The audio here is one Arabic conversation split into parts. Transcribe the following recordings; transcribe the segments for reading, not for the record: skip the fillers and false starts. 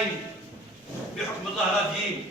حاين بحكم الله راضيين،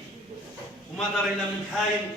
وما درينا من حاين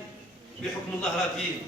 بحكم الله راضيين.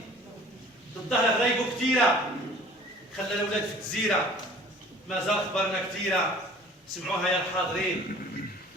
الظهر غريبو كثيرة خلى الأولاد في الجزيرة، مازال أخبارنا كثيرة سمعوها يا الحاضرين.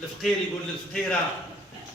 الفقير يقول للفقيرة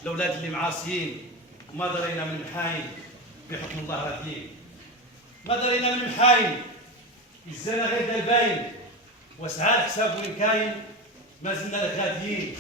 الأولاد اللي معاصيين، وما درينا من حاين بحكم الله راضيين. ما درينا من حاين الزنا غير دا الباين، وسعى الحساب وين كاين ما زلنا الغاديين.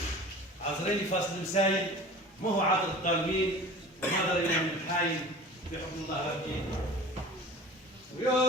عازرين فاصل المسايل مو هو عاطل الظالمين، وما درينا من حاين بحكم الله راضيين. ويوم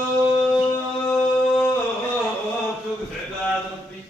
توقف عباد ربي،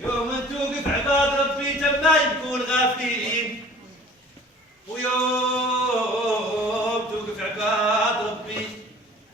يوم توقف عباد ربي تما يكون غافلين. ويوم توقف عباد ربي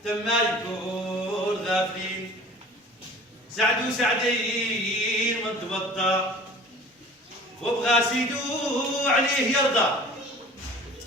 تما يكون غافلين. سعدوا سعدين من توضى وبغى سيدو عليه يرضى،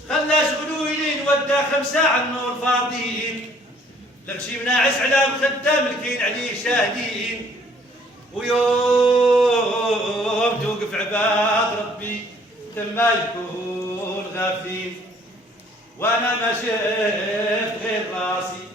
خلى شغلو يلين ودا 5 على النور فاضيين. لمشي مناعس على مخدة ملكين عليه شاهدين. ويوم توقف عباد ربي تما يكون غافلين. وانا ما شفت غير راسي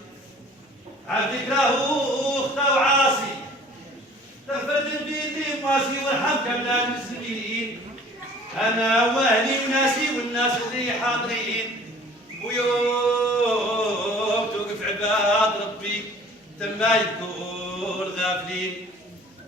عبدك راهو اختا وعاصي، تغفر ذنبي مواسي وارحم كامل المسلمين. انا واهلي وناسي والناس اللي حاضرين. ويوم توقف عباد ربي تما يكون غافلين.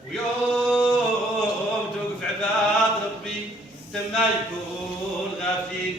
ويوم توقف عباد ربي تما يكون غافلين.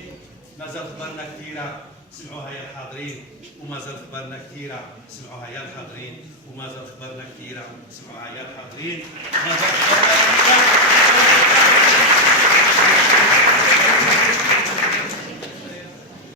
ما زال خبرنا كثيرة سمعوها يا الحاضرين، وما زال خبرنا كثيرة سمعوها يا الحاضرين، وما زال خبرنا كثيرة سمعوها يا الحاضرين، ما زال خبرنا